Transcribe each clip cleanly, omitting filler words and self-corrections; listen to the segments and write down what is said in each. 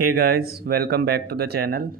Hey guys, welcome back to the channel.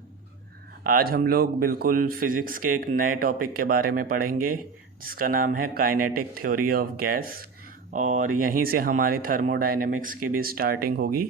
आज हम लोग बिल्कुल फ़िज़िक्स के एक नए टॉपिक के बारे में पढ़ेंगे जिसका नाम है काइनेटिक थ्योरी ऑफ गैस। और यहीं से हमारी थर्मोडायनेमिक्स की भी स्टार्टिंग होगी।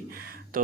तो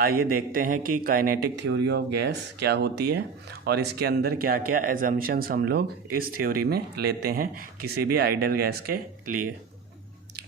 आइए देखते हैं कि काइनेटिक थ्योरी ऑफ गैस क्या होती है और इसके अंदर क्या क्या एजम्पशंस हम लोग इस थ्योरी में लेते हैं किसी भी आइडियल गैस के लिए।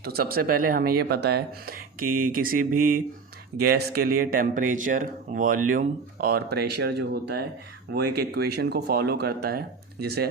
तो सबसे पहले हमें ये पता है कि किसी भी गैस के लिए टेम्परेचर, वॉल्यूम और प्रेशर जो होता है वो एक इक्वेशन को फॉलो करता है जिसे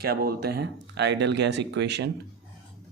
क्या बोलते हैं, ideal gas equation,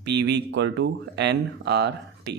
PV equal to nRT।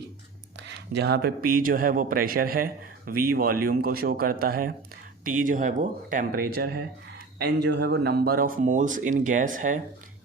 जहाँ पे P जो है वो प्रेशर है, V वॉल्यूम को शो करता है, T जो है वो टेम्परेचर है, N जो है वो number of moles in gas है,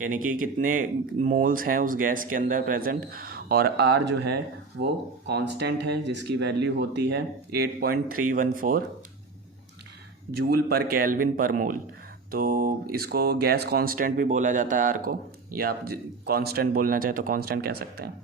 यानी कि कितने मोल्स हैं उस गैस के अंदर प्रेजेंट, और R जो है वो कांस्टेंट है जिसकी वैल्यू होती है 8.314 जूल पर केल्विन पर मोल। तो इसको गैस कांस्टेंट भी बोला जाता है R को, या आप कांस्टेंट बोलना चाहे तो कांस्टेंट कह सकते हैं।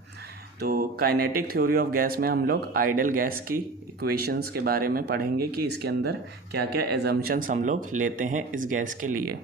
तो काइनेटिक थ्योरी ऑफ गैस में हम लोग आइडियल गैस की इक्वेशंस के बारे में पढ़ेंगे कि इसके अंदर क्या क्या एजम्पशंस हम लोग लेते हैं इस गैस के लिए।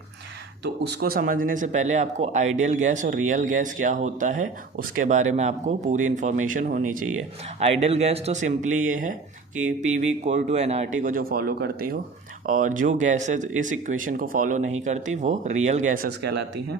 तो उसको समझने से पहले आपको आइडियल गैस और रियल गैस क्या होता है उसके बारे में आपको पूरी इन्फॉर्मेशन होनी चाहिए। आइडियल गैस तो सिंपली ये है कि PV इक्वल टू nRT को जो फॉलो करती हो, और जो गैसेस इस इक्वेशन को फॉलो नहीं करती वो रियल गैसेस कहलाती हैं।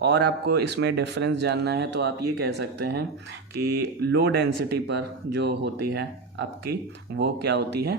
और आपको इसमें डिफरेंस जानना है तो आप ये कह सकते हैं कि लो डेंसिटी पर जो होती है आपकी, वो क्या होती है,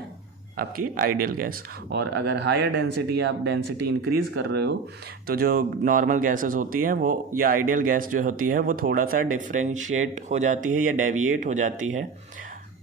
आपकी आइडियल गैस। और अगर हायर डेंसिटी, आप डेंसिटी इंक्रीज़ कर रहे हो, तो जो नॉर्मल गैसेस होती हैं वो, या आइडियल गैस जो होती है वो थोड़ा सा डिफ्रेंशिएट हो जाती है या डेविएट हो जाती है,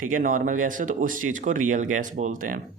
ठीक है, नॉर्मल गैस से, तो उस चीज़ को रियल गैस बोलते हैं।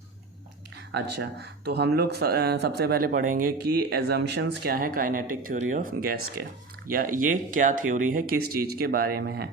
अच्छा, तो हम लोग सबसे पहले पढ़ेंगे कि एजम्पशंस क्या है काइनेटिक थ्योरी ऑफ गैस के, या ये क्या थ्योरी है, किस चीज़ के बारे में है।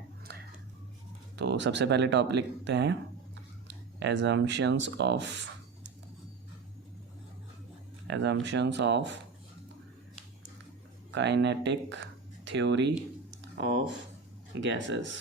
तो सबसे पहले टॉपिक लिखते हैं assumptions of kinetic theory of gases।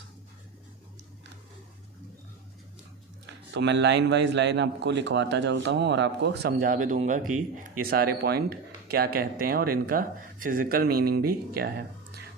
तो मैं लाइन वाइज लाइन आपको लिखवाता चलता हूँ और आपको समझा भी दूंगा कि ये सारे पॉइंट क्या कहते हैं और इनका फिज़िकल मीनिंग भी क्या है।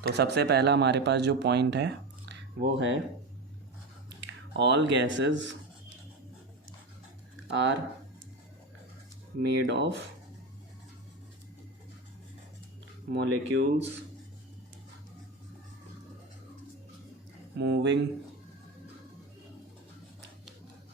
तो सबसे पहला हमारे पास जो पॉइंट है वो है all gases are made of molecules moving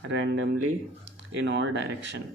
randomly in all direction।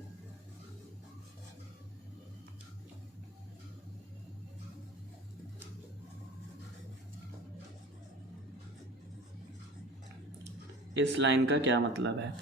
इस लाइन का क्या मतलब है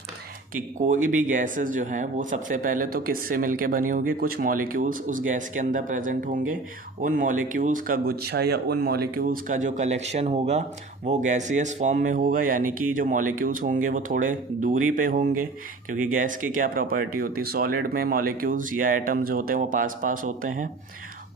कि कोई भी गैसेस जो हैं वो सबसे पहले तो किससे मिलके बनी होगी, कुछ मॉलिक्यूल्स उस गैस के अंदर प्रेजेंट होंगे, उन मॉलिक्यूल्स का गुच्छा या उन मॉलिक्यूल्स का जो कलेक्शन होगा वो गैसियस फॉर्म में होगा, यानी कि जो मॉलिक्यूल्स होंगे वो थोड़े दूरी पे होंगे, क्योंकि गैस की क्या प्रॉपर्टी होती है, सॉलिड में मॉलिक्यूल्स या एटम्स जो होते हैं वो पास पास होते हैं,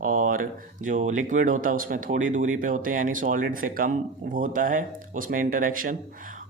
और जो लिक्विड होता है उसमें थोड़ी दूरी पे होते हैं, यानी सॉलिड से कम होता है उसमें इंटरेक्शन,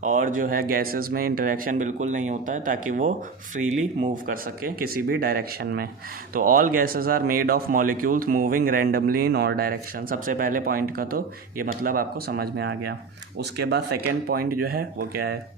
और जो है गैसेस में इंटरेक्शन बिल्कुल नहीं होता है ताकि वो फ्रीली मूव कर सके किसी भी डायरेक्शन में। तो all gases are made of molecules moving randomly in all direction. सबसे पहले पॉइंट का तो ये मतलब आपको समझ में आ गया। उसके बाद सेकेंड पॉइंट जो है वो क्या है,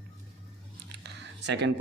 सेकेंड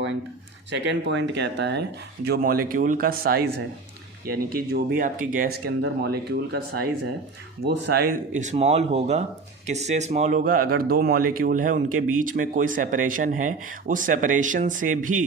पॉइंट कहता है जो मॉलिक्यूल का साइज़ है, यानी कि जो भी आपकी गैस के अंदर मॉलिक्यूल का साइज़ है वो साइज़ स्मॉल होगा। किससे स्मॉल होगा, अगर दो मॉलिक्यूल है उनके बीच में कोई सेपरेशन है, उस सेपरेशन से भी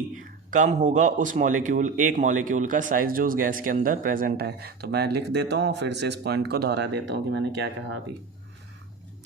कम होगा उस मॉलिक्यूल, एक मॉलिक्यूल का साइज़ जो उस गैस के अंदर प्रेजेंट है। तो मैं लिख देता हूँ, फिर से इस पॉइंट को दोहरा देता हूँ कि मैंने क्या कहा, अभी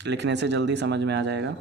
लिखने से जल्दी समझ में आ जाएगा।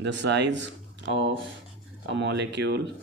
The size of a molecule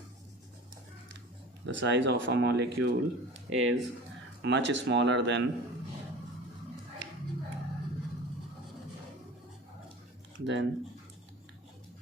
is much smaller than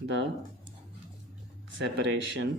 the separation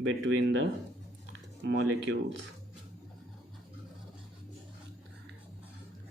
between the molecules।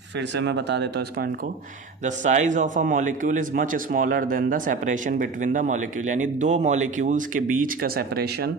फिर से मैं बता देता हूँ इस पॉइंट को। The size of a molecule is much smaller than the separation between the molecule, यानी दो मॉलिक्यूल्स के बीच का सेपरेशन,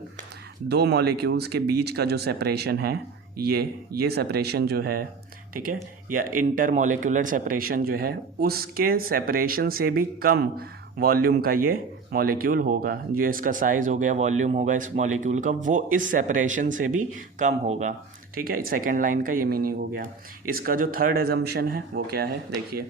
दो मॉलिक्यूल्स के बीच का जो सेपरेशन है ये सेपरेशन जो है, ठीक है, या इंटर मॉलिक्यूलर सेपरेशन जो है, उसके सेपरेशन से भी कम वॉल्यूम का ये मॉलिक्यूल होगा। जो इसका साइज़ हो गया, वॉल्यूम होगा इस मॉलिक्यूल का, वो इस सेपरेशन से भी कम होगा। ठीक है, सेकेंड लाइन का ये मीनिंग हो गया। इसका जो थर्ड एजम्पशन है वो क्या है, देखिए।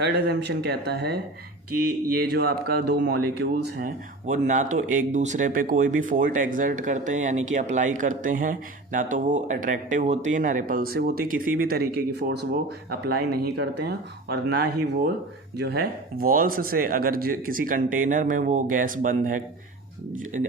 थर्ड एजम्पशन कहता है कि ये जो आपका दो मॉलिक्यूल्स हैं वो ना तो एक दूसरे पे कोई भी फोर्स एक्सर्ट करते हैं, यानी कि अप्लाई करते हैं, ना तो वो अट्रैक्टिव होती है ना रिपल्सिव होती है, किसी भी तरीके की फोर्स वो अप्लाई नहीं करते हैं। और ना ही वो जो है वॉल्स से, अगर किसी कंटेनर में वो गैस बंद है,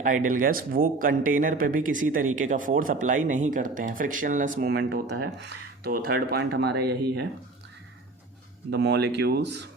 आइडियल गैस, वो कंटेनर पे भी किसी तरीके का फोर्स अप्लाई नहीं करते हैं, फ्रिक्शनलेस मूवमेंट होता है। तो थर्ड पॉइंट हमारा यही है, द मॉलिक्यूल्स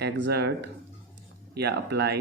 exert या apply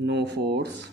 no force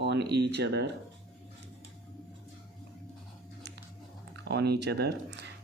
on each other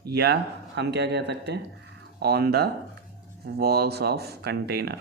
या हम क्या कह सकते हैं, on the walls of container,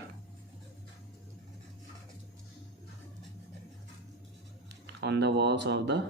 on the walls of the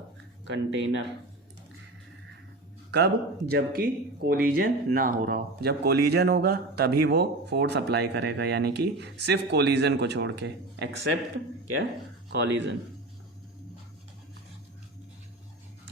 container। कब, जबकि कोलिजन ना हो रहा हो। जब कोलिजन होगा तभी वो फोर्स अप्लाई करेगा, यानी कि सिर्फ कोलिजन को छोड़ के, एक्सेप्ट क्या, कोलिजन।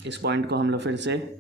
इस पॉइंट को हम लोग फिर से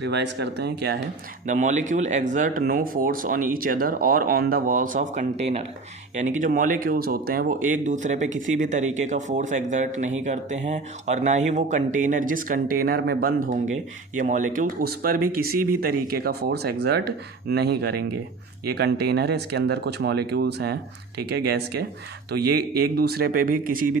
रिवाइज करते हैं, क्या है, the molecule exert no force on each other और on the walls of container, यानी कि जो मॉलिक्यूल्स होते हैं वो एक दूसरे पे किसी भी तरीके का फोर्स एक्सर्ट नहीं करते हैं, और ना ही वो कंटेनर, जिस कंटेनर में बंद होंगे ये मॉलिक्यूल, उस पर भी किसी भी तरीके का फोर्स एक्सर्ट नहीं करेंगे। ये कंटेनर है, इसके अंदर कुछ मॉलिक्यूल्स हैं, ठीक है, गैस के, तो ये एक दूसरे पे भी किसी भी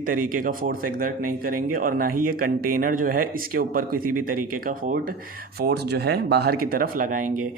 तरीके का फोर्स एक्सर्ट नहीं करेंगे, और ना ही ये कंटेनर जो है इसके ऊपर किसी भी तरीके का फोर्स जो है बाहर की तरफ लगाएंगे,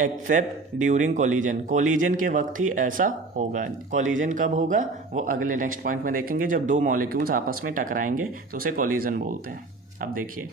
एक्सेप्ट ड्यूरिंग कोलिजन। कोलिजन के वक्त ही ऐसा होगा। कोलिजन कब होगा वो अगले नेक्स्ट पॉइंट में देखेंगे, जब दो मॉलिक्यूल्स आपस में टकराएंगे तो उसे कोलिजन बोलते हैं। अब देखिए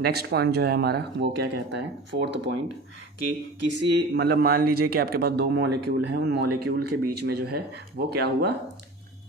नेक्स्ट पॉइंट जो है हमारा वो क्या कहता है, फोर्थ पॉइंट, कि किसी, मतलब मान लीजिए कि आपके पास दो मॉलिक्यूल हैं, उन मॉलिक्यूल के बीच में जो है वो क्या हुआ,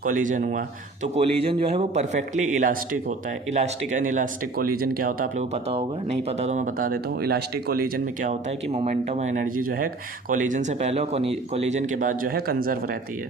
कोलिजन हुआ। तो कोलिजन जो है वो परफेक्टली इलास्टिक होता है। इलास्टिक एंड इलास्टिक कोलिजन क्या होता है आप लोगों को पता होगा, नहीं पता तो मैं बता देता हूँ। इलास्टिक कोलिजन में क्या होता है कि मोमेंटम और एनर्जी जो है कोलिजन से पहले और कोलिजन के बाद जो है कंजर्व रहती है।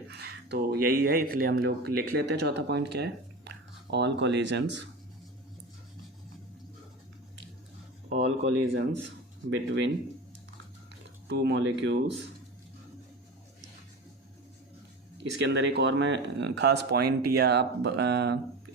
तो यही है, इसलिए हम लोग लिख लेते हैं। चौथा पॉइंट क्या है, all collisions between two molecules. इसके अंदर एक और मैं ख़ास पॉइंट या आप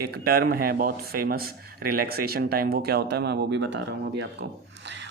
एक टर्म है बहुत फेमस, रिलैक्सेशन टाइम, वो क्या होता है मैं वो भी बता रहा हूँ अभी आपको।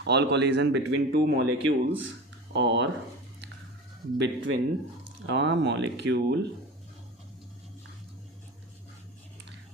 All collision between two molecules और बिटवीन अ मॉलिक्यूल,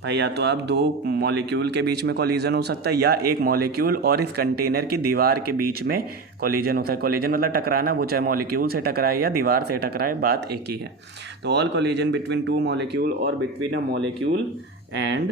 भाई या तो आप दो मॉलिक्यूल के बीच में कोलिजन हो सकता है, या एक मॉलिक्यूल और इस कंटेनर की दीवार के बीच में कोलिजन होता है। कोलिजन मतलब टकराना, वो चाहे मॉलिक्यूल से टकराए या दीवार से टकराए, बात एक ही है। तो all collision between two molecule और between a molecule and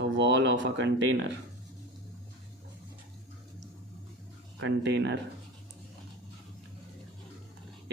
a wall of a container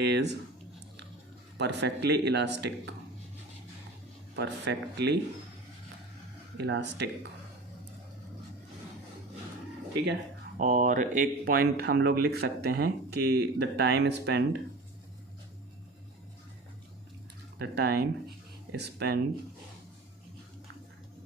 is perfectly elastic. ठीक है, और एक पॉइंट हम लोग लिख सकते हैं कि the time spend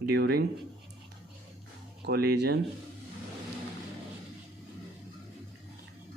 during collision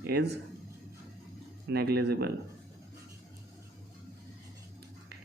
is negligible.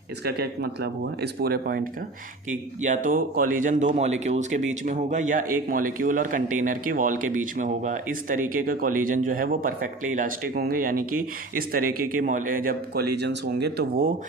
इसका क्या मतलब हुआ इस पूरे पॉइंट का, कि या तो कोलिजन दो मॉलिक्यूल्स के बीच में होगा या एक मॉलिक्यूल और कंटेनर की वॉल के बीच में होगा। इस तरीके के कोलिजन जो है वो परफेक्टली इलास्टिक होंगे, यानी कि इस तरीके के जब कोलिजन्स होंगे तो वो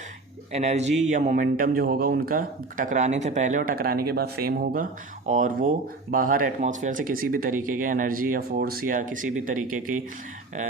एनर्जी या मोमेंटम जो होगा उनका टकराने से पहले और टकराने के बाद सेम होगा, और वो बाहर एटमॉस्फेयर से किसी भी तरीके के एनर्जी या फोर्स या किसी भी तरीके की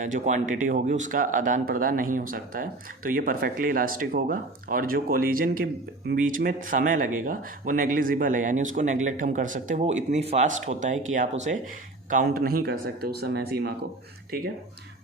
जो क्वांटिटी होगी उसका आदान प्रदान नहीं हो सकता है। तो ये परफेक्टली इलास्टिक होगा, और जो कोलिजन के बीच में समय लगेगा वो नेग्लिजिबल है, यानी उसको नेग्लेक्ट हम कर सकते हैं। वो इतनी फास्ट होता है कि आप उसे काउंट नहीं कर सकते उस समय सीमा को। ठीक है,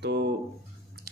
तो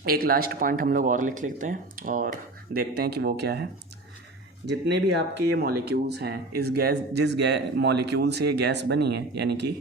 एक लास्ट पॉइंट हम लोग और लिख लेते हैं और देखते हैं कि वो क्या है। जितने भी आपके ये मॉलिक्यूल्स हैं, इस गैस जिस मॉलिक्यूल से ये गैस बनी है, यानी कि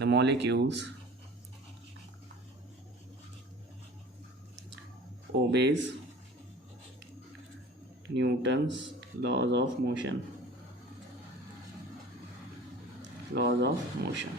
the molecules obeys Newton's laws of motion, laws of motion,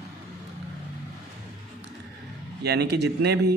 यानी कि जितने भी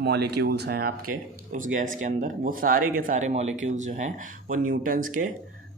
मॉलिक्यूल्स हैं आपके उस गैस के अंदर, वो सारे के सारे मॉलिक्यूल्स जो हैं वो न्यूटन्स के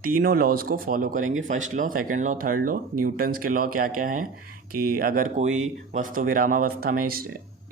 तीनों लॉज को फॉलो करेंगे। First law, second law, third law. Newton's के लॉ क्या क्या हैं कि अगर कोई वस्तु विरामावस्था में,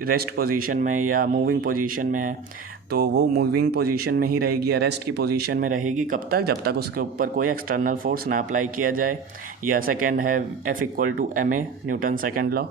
रेस्ट पोजीशन में या मूविंग पोजीशन में है, तो वो मूविंग पोजीशन में ही रहेगी या रेस्ट की पोजीशन में रहेगी। कब तक? जब तक उसके ऊपर कोई एक्सटर्नल फोर्स ना अप्लाई किया जाए। या सेकंड है F=ma, न्यूटन सेकंड लॉ।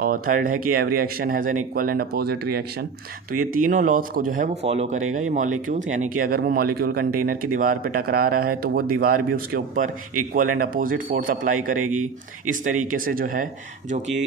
और थर्ड है कि every action has an equal and opposite reaction. तो ये तीनों लॉज को जो है वो फॉलो करेगा ये मॉलिक्यूल्स, यानी कि अगर वो मॉलिक्यूल कंटेनर की दीवार पे टकरा रहा है तो वो दीवार भी उसके ऊपर equal and opposite force apply करेगी। इस तरीके से जो है, जो कि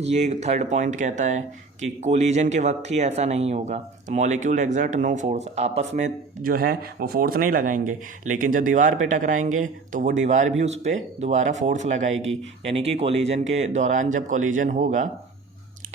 ये थर्ड पॉइंट कहता है कि कोलिजन के वक्त ही ऐसा नहीं होगा। मॉलिक्यूल एक्सर्ट नो फोर्स, आपस में जो है वो फोर्स नहीं लगाएंगे, लेकिन जब दीवार पे टकराएंगे तो वो दीवार भी उस पर दोबारा फोर्स लगाएगी, यानी कि कोलिजन के दौरान जब कोलिजन होगा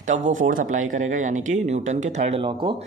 तब वो फोर्स अप्लाई करेगा, यानी कि न्यूटन के थर्ड लॉ को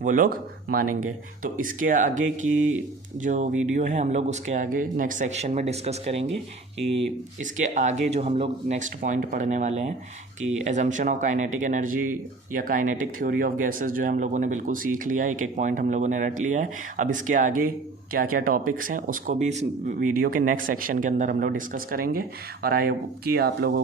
वो लोग मानेंगे। तो इसके आगे की जो वीडियो है हम लोग उसके आगे नेक्स्ट सेक्शन में डिस्कस करेंगे कि इसके आगे जो हम लोग नेक्स्ट पॉइंट पढ़ने वाले हैं कि एजम्पशन ऑफ काइनेटिक एनर्जी या काइनेटिक थ्योरी ऑफ गैसेस जो है हम लोगों ने बिल्कुल सीख लिया है, एक एक पॉइंट हम लोगों ने रट लिया है। अब इसके आगे क्या क्या टॉपिक्स हैं उसको भी इस वीडियो के नेक्स्ट सेक्शन के अंदर हम लोग डिस्कस करेंगे। और आई होप कि आप लोगों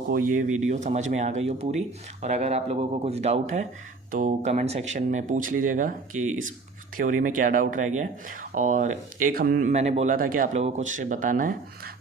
को ये वीडियो समझ में आ गई हो पूरी, और अगर आप लोगों को कुछ डाउट है तो कमेंट सेक्शन में पूछ लीजिएगा कि इस थ्योरी में क्या डाउट रह गया है। और एक मैंने बोला था कि आप लोगों को कुछ बताना है,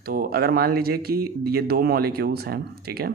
तो अगर मान लीजिए कि ये दो मॉलिक्यूल्स हैं, ठीक है,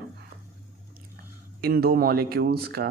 इन दो मॉलिक्यूल्स का,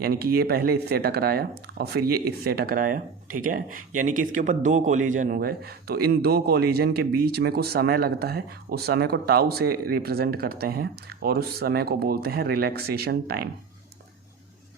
यानी कि ये पहले इससे टकराया और फिर ये इससे टकराया, ठीक है, यानी कि इसके ऊपर दो कोलिजन हुए, तो इन दो कोलिजन के बीच में कुछ समय लगता है, उस समय को टाउ से रिप्रेजेंट करते हैं और उस समय को बोलते हैं रिलैक्सेशन टाइम।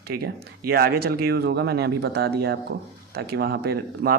ठीक है, ये आगे चल के यूज़ होगा, मैंने अभी बता दिया आपको, ताकि वहाँ पे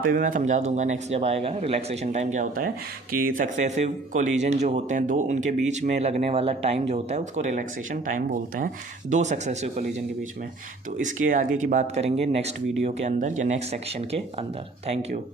भी मैं समझा दूंगा नेक्स्ट जब आएगा। रिलैक्सेशन टाइम क्या होता है कि सक्सेसिव कोलिजन जो होते हैं दो, उनके बीच में लगने वाला टाइम जो होता है उसको रिलैक्सेशन टाइम बोलते हैं, दो सक्सेसिव कोलिजन के बीच में। तो इसके आगे की बात करेंगे नेक्स्ट वीडियो के अंदर या नेक्स्ट सेक्शन के अंदर। Thank you.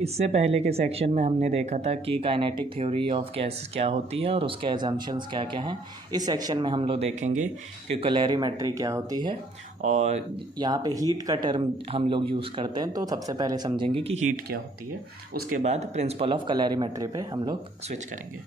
इससे पहले के सेक्शन में हमने देखा था कि काइनेटिक थ्योरी ऑफ गैसेस क्या होती है और उसके एजम्पशंस क्या क्या हैं। इस सेक्शन में हम लोग देखेंगे कि कैलोरीमेट्री क्या होती है, और यहाँ पे हीट का टर्म हम लोग यूज़ करते हैं, तो सबसे पहले समझेंगे कि हीट क्या होती है, उसके बाद प्रिंसिपल ऑफ कैलोरीमेट्री पे हम लोग स्विच करेंगे।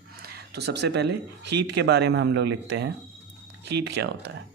तो सबसे पहले हीट के बारे में हम लोग लिखते हैं। हीट क्या होता है?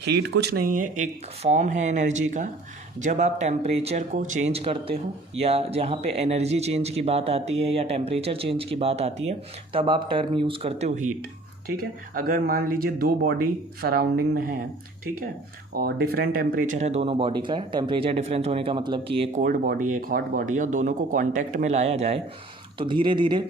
हीट कुछ नहीं है, एक फॉर्म है एनर्जी का। जब आप टेम्परेचर को चेंज करते हो या जहाँ पे एनर्जी चेंज की बात आती है या टेम्परेचर चेंज की बात आती है, तब आप टर्म यूज़ करते हो हीट। ठीक है, अगर मान लीजिए दो बॉडी सराउंडिंग में है, ठीक है, और डिफरेंट टेम्परेचर है दोनों बॉडी का, टेम्परेचर डिफरेंस होने का मतलब कि एक कोल्ड बॉडी एक हॉट बॉडी है, और दोनों को कांटेक्ट में लाया जाए तो धीरे धीरे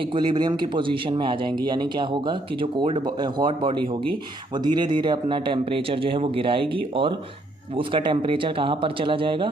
इक्विलिब्रियम की पोजीशन में आ जाएंगी। यानी क्या होगा कि जो हॉट बॉडी होगी वो धीरे धीरे अपना टेम्परेचर जो है वो गिराएगी और उसका टेम्परेचर कहाँ पर चला जाएगा?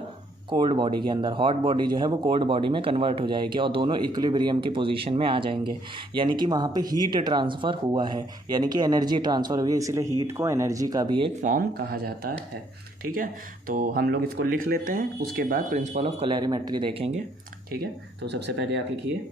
कोल्ड बॉडी के अंदर। हॉट बॉडी जो है वो कोल्ड बॉडी में कन्वर्ट हो जाएगी और दोनों इक्विलिब्रियम की पोजीशन में आ जाएंगे। यानी कि वहाँ पे हीट ट्रांसफ़र हुआ है, यानी कि एनर्जी ट्रांसफ़र हुई है, इसलिए हीट को एनर्जी का भी एक फॉर्म कहा जाता है। ठीक है, तो हम लोग इसको लिख लेते हैं, उसके बाद प्रिंसिपल ऑफ कैलोरीमेट्री देखेंगे। ठीक है, तो सबसे पहले आप लिखिए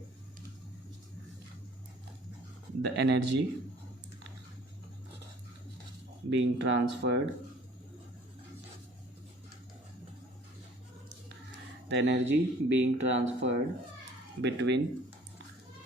the energy being transferred between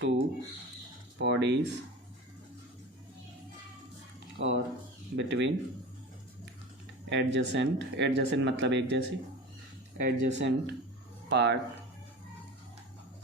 two bodies or between adjacent मतलब एक जैसी adjacent part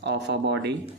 of a body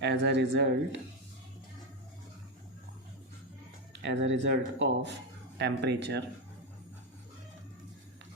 as a result of temperature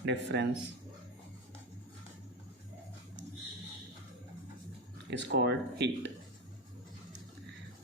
difference is called heat।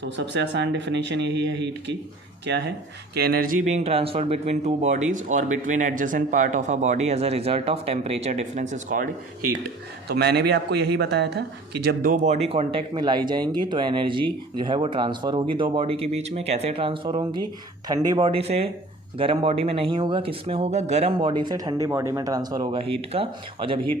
तो सबसे आसान डेफिनेशन यही है हीट की। क्या है कि energy being transferred between two bodies और between adjacent part of a body as a result of temperature difference is called heat. तो मैंने भी आपको यही बताया था कि जब दो बॉडी कांटेक्ट में लाई जाएंगी तो एनर्जी जो है वो ट्रांसफ़र होगी दो बॉडी के बीच में। कैसे ट्रांसफ़र होंगी? ठंडी बॉडी से गर्म बॉडी में नहीं होगा, किस में होगा? गर्म बॉडी से ठंडी बॉडी में ट्रांसफ़र होगा हीट का। और जब हीट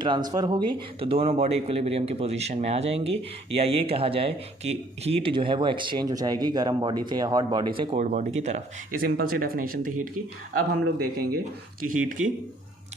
ट्रांसफ़र होगी तो दोनों बॉडी इक्विलिब्रियम की पोजीशन में आ जाएंगी, या ये कहा जाए कि हीट जो है वो एक्सचेंज हो जाएगी गर्म बॉडी से या हॉट बॉडी से कोल्ड बॉडी की तरफ। ये सिंपल सी डेफिनेशन थी हीट की। अब हम लोग देखेंगे कि हीट की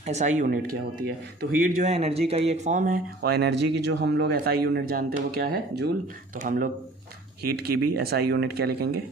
एसआई यूनिट क्या होती है। तो हीट जो है एनर्जी का ही एक फॉर्म है, और एनर्जी की जो हम लोग एसआई यूनिट जानते हैं वो क्या है? जूल। तो हम लोग हीट की भी एसआई यूनिट क्या लिखेंगे?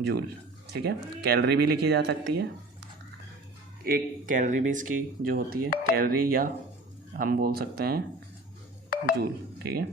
जूल। ठीक है, कैलोरी भी लिखी जा सकती है। एक कैलोरी भी इसकी जो होती है कैलोरी, या हम बोल सकते हैं जूल। ठीक है,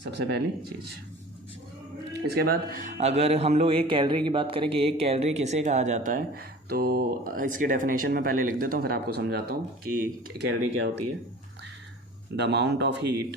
सबसे पहली चीज़। इसके बाद अगर हम लोग एक कैलोरी की बात करें कि एक कैलोरी किसे कहा जाता है, तो इसकी डेफिनेशन में पहले लिख देता हूँ, फिर आपको समझाता हूँ कि कैलोरी क्या होती है। द अमाउंट ऑफ हीट,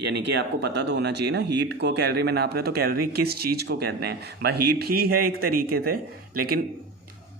यानी कि आपको पता तो होना चाहिए ना, हीट को कैलोरी में नाप रहे तो कैलोरी किस चीज़ को कहते हैं। भाई हीट ही है एक तरीके से, लेकिन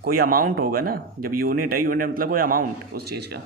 कोई अमाउंट होगा ना। जब यूनिट है, यूनिट मतलब कोई अमाउंट उस चीज़ का।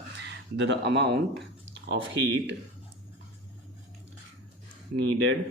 The amount of heat needed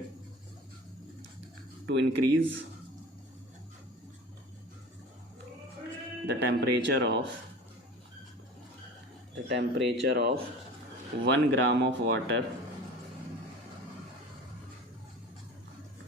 to increase the temperature of 1 gram of water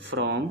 from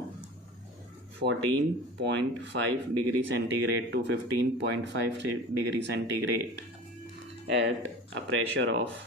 14.5 degree centigrade to 15.5 degree centigrade at a pressure of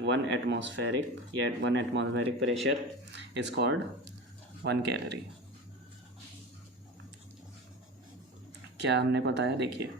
1 atmospheric, at 1 atmospheric pressure is called 1 calorie। क्या हमने बताया? देखिए,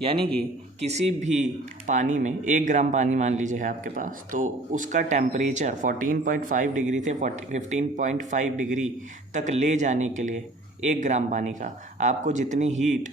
यानी कि किसी भी पानी में 1 ग्राम पानी मान लीजिए है आपके पास, तो उसका टेम्परेचर 14.5 डिग्री से 15.5 डिग्री तक ले जाने के लिए 1 ग्राम पानी का आपको जितनी हीट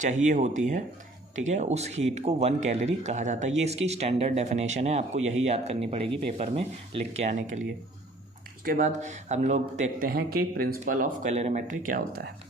चाहिए होती है, ठीक है, उस हीट को 1 कैलोरी कहा जाता है। ये इसकी स्टैंडर्ड डेफिनेशन है, आपको यही याद करनी पड़ेगी पेपर में लिख के आने के लिए। उसके बाद हम लोग देखते हैं कि प्रिंसिपल ऑफ कैलोरीमेट्री क्या होता है।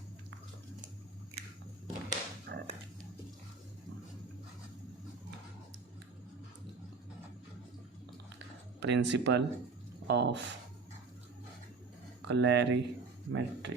प्रिंसिपल ऑफ कैलोरीमेट्री,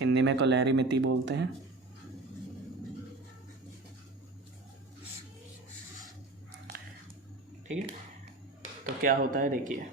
हिंदी में कैलोरीमिति बोलते हैं। ठीक है, तो क्या होता है देखिए,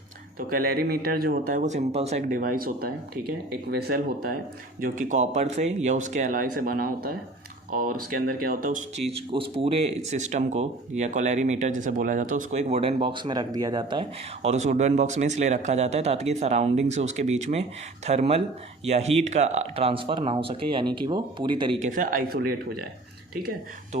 तो कैलोरीमीटर जो होता है वो सिंपल सा एक डिवाइस होता है। ठीक है, एक वेसल होता है जो कि कॉपर से या उसके एलॉय से बना होता है, और उसके अंदर क्या होता है, उस चीज़, उस पूरे सिस्टम को या कैलोरीमीटर जिसे बोला जाता है उसको एक वुडन बॉक्स में रख दिया जाता है। और उस वुडन बॉक्स में इसलिए रखा जाता है ताकि सराउंडिंग से उसके बीच में थर्मल या हीट का ट्रांसफ़र ना हो सके, यानी कि वो पूरी तरीके से आइसोलेट हो जाए। ठीक है, तो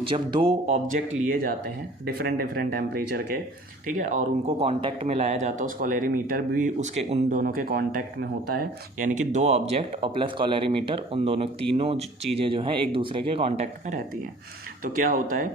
जब दो ऑब्जेक्ट लिए जाते हैं डिफरेंट टेम्परेचर के, ठीक है, और उनको कांटेक्ट में लाया जाता है, उस कैलोरीमीटर भी उसके उन दोनों के कांटेक्ट में होता है, यानी कि दो ऑब्जेक्ट और प्लस कैलोरीमीटर, उन दोनों तीनों चीज़ें जो हैं एक दूसरे के कांटेक्ट में रहती हैं। तो क्या होता है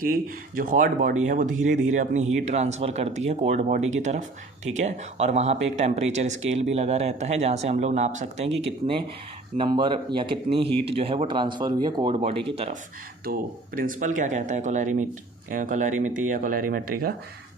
कि जो हॉट बॉडी है वो धीरे धीरे अपनी हीट ट्रांसफ़र करती है कोल्ड बॉडी की तरफ। ठीक है, और वहाँ पे एक टेम्परेचर स्केल भी लगा रहता है जहाँ से हम लोग नाप सकते हैं कि कितने नंबर या कितनी हीट जो है वो ट्रांसफ़र हुई है कोल्ड बॉडी की तरफ। तो प्रिंसिपल क्या कहता है कैलोरीमिति या कैलोरीमेट्री का?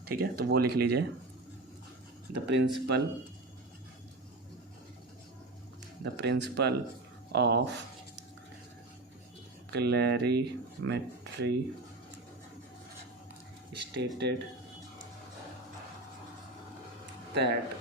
ठीक है, तो वो लिख लीजिए, the principle of calorimetry stated that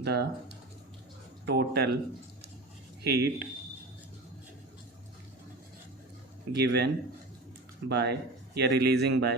the total heat given by या releasing by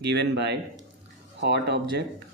given by hot object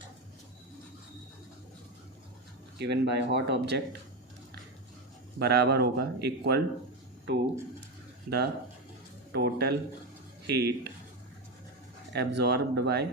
बराबर होगा equal to the total heat absorbed by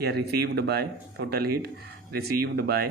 या received by, total heat received by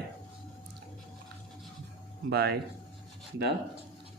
the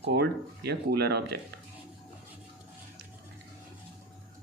cold या cooler object.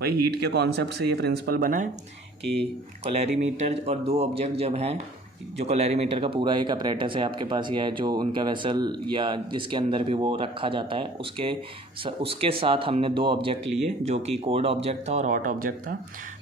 वही heat के concept से ये principal बना है कि कैलोरीमीटर और दो ऑब्जेक्ट जब हैं, जो कैलोरीमीटर का पूरा एक अपरेटस है आपके पास, या जो उनका वेसल या जिसके अंदर भी वो रखा जाता है, उसके साथ हमने दो ऑब्जेक्ट लिए जो कि कोल्ड ऑब्जेक्ट था और हॉट ऑब्जेक्ट था।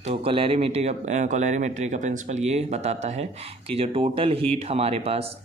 तो कैलोरीमेट्री का प्रिंसिपल ये बताता है कि जो टोटल हीट हमारे पास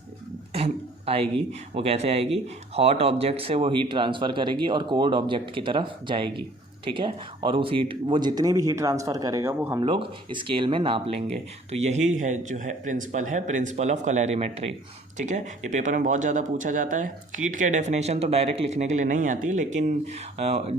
आएगी वो कैसे आएगी, हॉट ऑब्जेक्ट से वो हीट ट्रांसफ़र करेगी और कोल्ड ऑब्जेक्ट की तरफ जाएगी, ठीक है। और उस हीट, वो जितनी भी हीट ट्रांसफ़र करेगा वो हम लोग स्केल में नाप लेंगे। तो यही है जो है प्रिंसिपल ऑफ कैलोरीमेट्री, ठीक है। ये पेपर में बहुत ज़्यादा पूछा जाता है। हीट के डेफिनेशन तो डायरेक्ट लिखने के लिए नहीं आती, लेकिन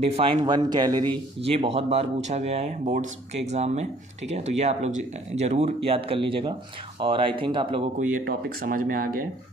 डिफाइन 1 कैलोरी ये बहुत बार पूछा गया है बोर्ड्स के एग्ज़ाम में, ठीक है। तो ये आप लोग ज़रूर याद कर लीजिएगा। और आई थिंक आप लोगों को ये टॉपिक समझ में आ गया है।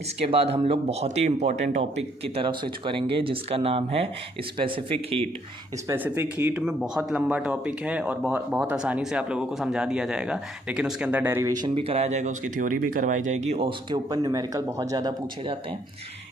इसके बाद हम लोग बहुत ही इंपॉर्टेंट टॉपिक की तरफ स्विच करेंगे जिसका नाम है स्पेसिफिक हीट। स्पेसिफिक हीट में बहुत लंबा टॉपिक है और बहुत आसानी से आप लोगों को समझा दिया जाएगा, लेकिन उसके अंदर डेरिवेशन भी कराया जाएगा, उसकी थ्योरी भी करवाई जाएगी और उसके ऊपर न्यूमेरिकल बहुत ज़्यादा पूछे जाते हैं।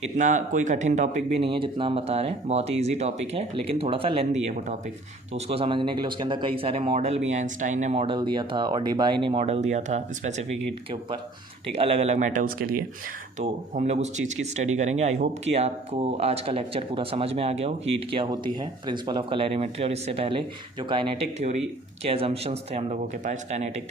इतना कोई कठिन टॉपिक भी नहीं है जितना हम बता रहे हैं, बहुत ही ईजी टॉपिक है, लेकिन थोड़ा सा लेंदी है वो टॉपिक। तो उसको समझने के लिए उसके अंदर कई सारे मॉडल भी हैं। आइंस्टाइन ने मॉडल दिया था और डिबाई ने मॉडल दिया था स्पेसिफिक हीट के ऊपर, ठीक, अलग अलग मेटल्स के लिए। तो हम लोग उस चीज़ की स्टडी करेंगे। आई होप कि आपको आज का लेक्चर पूरा समझ में आ गया हो, हीट क्या होती है, प्रिंसिपल ऑफ कैलोरीमेट्री, और इससे पहले जो काइनेटिक थ्योरी के एजम्पशंस थे हम लोगों के पास काइनेटिक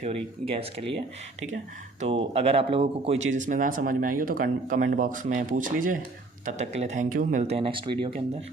थ्योरी गैस के लिए, ठीक है। तो अगर आप लोगों को कोई चीज़ इसमें ना समझ में आई हो तो कमेंट बॉक्स में पूछ लीजिए। तब तक के लिए थैंक यू, मिलते हैं नेक्स्ट वीडियो के अंदर।